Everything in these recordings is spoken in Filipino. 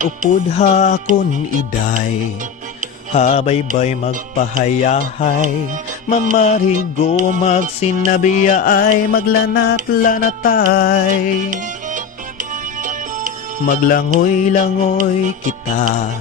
Upod hakon iday, habaybay magpahayahay, mamarigo magsinabiya ay maglanat-lanatay. Maglangoy-langoy kita,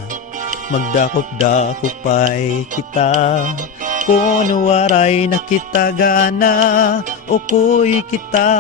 magdakop-dakopay kita, kung waray nakitagana o kuy kita.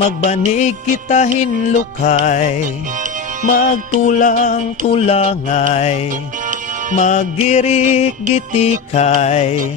Magbanig kita hinlukay, magtulang-tulangay, magirik gitikay,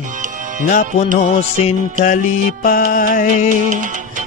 nga punosin kalipay,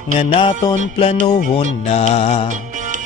nga naton planuhon na,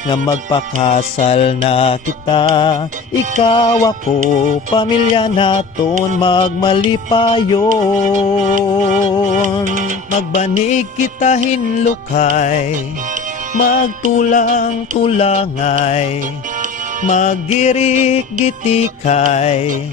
nga magpakasal na kita. Ikaw ako, pamilya naton magmalipayon. Magbanig kita hinlukay, magtulang-tulangay, magirik gitikay,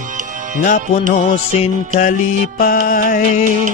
nga punosin kalipay,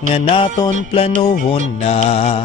nga naton planuhon na,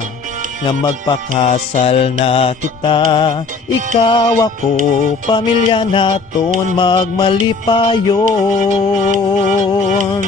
nga magpakasal na kita. Ikaw ako, pamilya naton magmalipayon.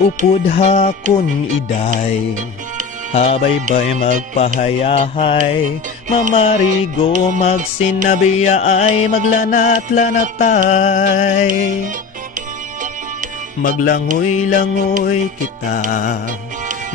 Upod hakon iday, habaybay magpahayahay, mamarigo magsinabiya ay maglanat-lanatay. Maglangoy-langoy kita,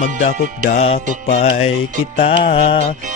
magdakop-dakopay kita,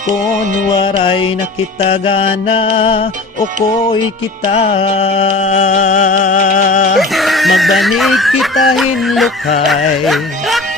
kung waray nakitagana o ko'y kita. Magbanig kita hinlukay,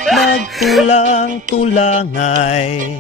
magtulang-tulangay,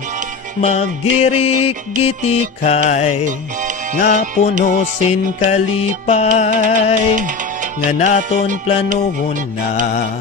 magirik gitikay, nga punosin kalipay, nga naton planuhon na,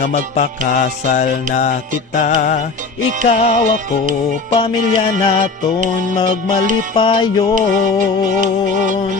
nga magpakasal na kita. Ikaw ako, pamilya naton magmalipayon.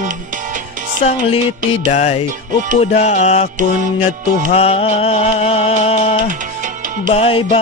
Sanglit iday, upod akon nga tuha, bye-bye.